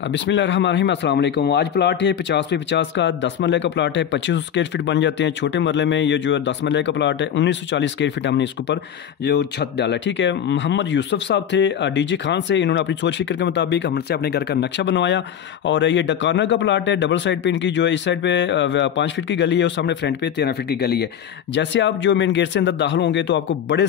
बिस्मिल्लाहिर्रहमानिर्रहीम अस्सलाम वालेकुम। आज प्लाट है 50 पे 50 का 10 मरले का प्लाट है। 2500 स्क्वायर फीट बन जाते हैं। छोटे मरले में ये जो है 10 मरले का प्लाट है। 1940 स्क्वायर फीट हमने इसके ऊपर जो छत डाला। ठीक है, मोहम्मद यूसुफ साहब थे डीजी खान से। इन्होंने अपनी सोच फिक्र के मुताबिक हमसे अपने घर का नक्शा बनवाया और ये डकाना का प्लाट है। डबल साइड पे इनकी जो है इस साइड पे 5 फीट की गली है और सामने फ्रंट पे 13 फीट की गली है। जैसे आप जो मेन गेट से अंदर दाखिल होंगे तो आपको बड़े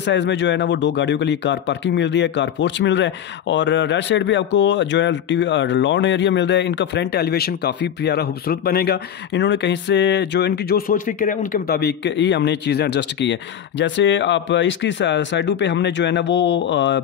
साइज़ में जो है ना वो 2 गाड़ियों के लिए कार पार्किंग मिल रही है, कार पोर्च मिल रहा है और राइट साइड पे आपको जो है लॉन एरिया मिल रहा है। इनका फ्रंट एलिवेशन काफ़ी प्यारा खूबसूरत बनेगा। इन्होंने कहीं से जो इनकी जो सोच फिक्र है उनके मुताबिक ही हमने चीज़ें एडजस्ट की है। जैसे आप इसकी साइडों पे हमने जो है ना वो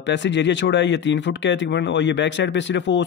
पैसेज एरिया छोड़ा है, ये 3 फुट का है तकरीबन और ये बैक साइड पे सिर्फ वो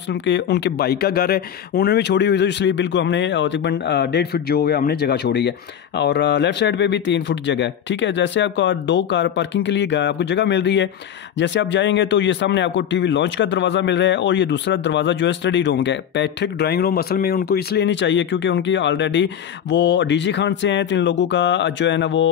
उनके भाई का घर है, उन्होंने भी छोड़ी हुई थी, इसलिए बिल्कुल हमने तकरीबन 1.5 फुट जो हो गया हमने जगह छोड़ी है और लेफ्ट साइड पर भी 3 फुट जगह है। ठीक है, जैसे आपका 2 कार पार्किंग के लिए आपको जगह मिल रही है। जैसे आप जाएंगे तो ये सामने आपको टीवी लॉन्च का दरवाज़ा मिल रहा है और ये दूसरा दरवाज़ा जो है स्टडी रूम का है। पैट्रिक ड्राइंग रूम असल में उनको इसलिए नहीं चाहिए क्योंकि उनकी ऑलरेडी वो डीजी खान से हैं, तो इन लोगों का जो है ना वो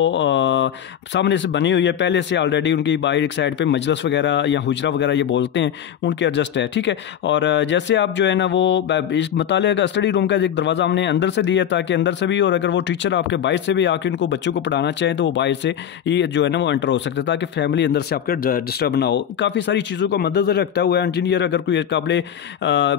सामने से बनी हुई है पहले से ऑलरेडी। उनकी बाहर एक साइड पे मजलिस वगैरह या हुजरा वगैरह ये बोलते हैं, उनके एडजस्ट है। ठीक है, और जैसे आप जो है ना वो इस मुताले का स्टडी रूम का एक दरवाज़ा हमने अंदर से दिया ताकि अंदर से भी, और अगर वो टीचर आपके बाहर से भी आके उनको बच्चों को पढ़ाना चाहें तो वो बाहर से ही जो है ना वो एंटर हो सकते हैं ताकि फैमिली अंदर से आपके डिस्टर्ब ना हो। काफ़ी सारी चीज़ों को मद्देनजर रखता हुआ इंजीनियर अगर कोई काबिल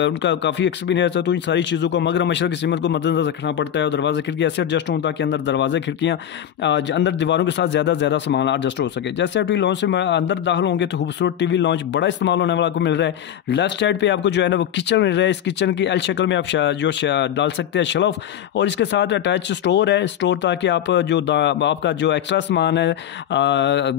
उनका काफ़ी एक्सपीरियंस है तो इन सारी चीज़ों को मगर मशरक सिमत को मद्देनजर रखना पड़ता है और दरवाजे खिड़की ऐसे एडजस्ट हों ताकि अंदर दरवाजे खिड़कियाँ अंदर दीवारों के साथ ज़्यादा सामान एडजस्ट हो सके। जैसे आप टीवी लॉन्च से अंदर दाखिल होंगे तो खूबसूरत टीवी लॉन्च बड़ा इस्तेमाल होने वाला आपको मिल रहा है। लेफ्ट साइड पे आपको जो है ना वो किचन मिल रहा है। इस किचन की एल शक्ल में आप जो डाल सकते हैं शेल्फ और इसके साथ अटैच स्टोर है। स्टोर ताकि आप जो आपका जो एक्स्ट्रा सामान है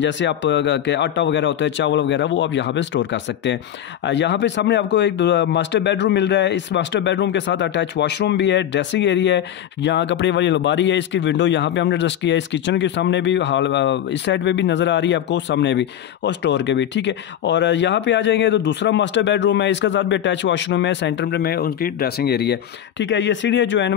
जैसे आप के आटा वगैरह होता है, चावल वगैरह, वो आप यहाँ पे स्टोर कर सकते हैं। यहाँ पे सामने आपको एक मास्टर बेडरूम मिल रहा है। इस मास्टर बेडरूम के साथ अटैच वॉशरूम भी है, ड्रेसिंग एरिया है, यहाँ कपड़े वाली अलमारी है। इसकी विंडो यहाँ पे हमने एडजस्ट किया है। इस किचन के सामने भी हाल इस साइड पे भी नज़र आ रही है आपको, सामने भी और स्टोर के भी। ठीक है, और यहाँ पे आ जाएंगे तो दूसरा मास्टर बेडरूम है, इसके साथ भी अटैच वॉशरूम है, सेंटर में उनकी ड्रेसिंग एरिया है। ठीक है, ये सीढ़ियाँ जो है ना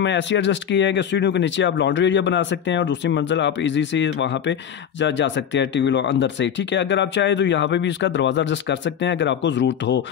मैं ऐसी एडजस्ट की है कि सीढ़ियों के नीचे आप लॉन्ड्री एरिया बना सकते हैं और दूसरी मंजिल आप ईजी से वहाँ पे जा सकते हैं टीवी अंदर से। ठीक है, अगर आप चाहें तो यहाँ पे भी इसका दरवाज़ा एडजस्ट कर सकते हैं अगर आपको ज़रूरत हो।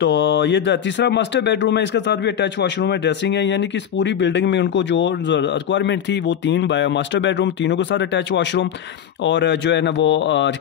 तो ये तीसरा मास्टर बेडरूम है, इसके साथ भी अटैच वॉशरूम है, ड्रेसिंग है, यानी कि इस पूरी बिल्डिंग में उनको जो रिक्वायरमेंट थी वो 3 मास्टर बेडरूम, तीनों के साथ अटैच वॉशरूम और जो है ना वो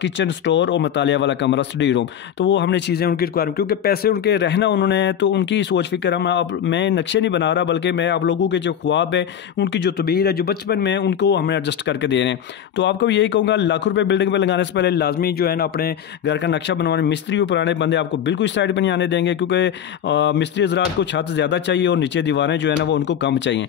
किचन, स्टोर और मतालिया वाला कमरा, स्टडी रूम। तो वो हमने चीज़ें उनकी रिक्वायरमेंट, क्योंकि पैसे उनके रहना उन्होंने तो उनकी सोच फिक्र हम अब मैं नक्शे नहीं बना रहा बल्कि मैं आप लोगों के जो ख्वाब है, उनकी जो तबीर है, जो बचपन में उनको हमने एडजस्ट करके दे रहे हैं। तो आपको यही कहूँगा, लाखों रुपये बिल्डिंग पर लगाने से पहले लाजमी जो है ना अपने घर का नक्शा बनवाने, मिस्त्री और पुराने बंदे आपको बिल्कुल इस साइड पर नहीं आने देंगे क्योंकि मिस्त्री हज़रात को छत ज़्यादा चाहिए और नीचे दीवारें जो है ना वो उनको कम चाहिए।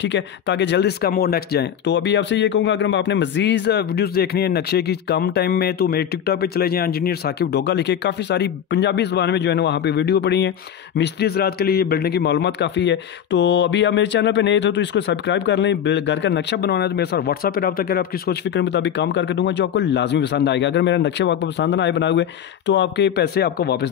ठीक है, ताकि जल्दी से कम और नेक्स्ट जाएँ। तो अभी आपसे ये कहूँगा अगर आपने मज़ीद वीडियोज़ देखनी है नक्शे की कम टाइम में तो मेरे टिकटॉक पे चले जाएँ, इंजीनियर साकिब डोगा लिखे, काफ़ी सारी पंजाबी ज़बान में जो है ना वहाँ पे वीडियो पड़ी हैं। मिस्त्री हज़रात के लिए बिल्डिंग की मालूमात काफ़ी है। तो अभी आप मेरे चैनल पर नए थे तो इसको सब्सक्राइब कर लें। घर का नक्शा बनवाना है तो मेरे साथ व्हाट्सएप पर रब्ता करें, आपकी सोच फिक्र के मुताबिक काम करके दूँगा जो आपको लाजमी पसंद आएगा। अगर मेरा नक्शा आपको पसंद ना आए बनाए हुए तो आपके पैसे आपको वापस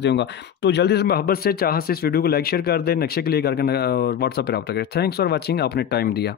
दूँगा। तो जल्दी से मोहब्बत से चाह से इस वीडियो को लाइक शेयर कर दें। नक्शे के लिए घर का व्हाट्सएप पर रब्ता करें। थैंक्स फॉर वॉचिंग, आपने टाइम दिया।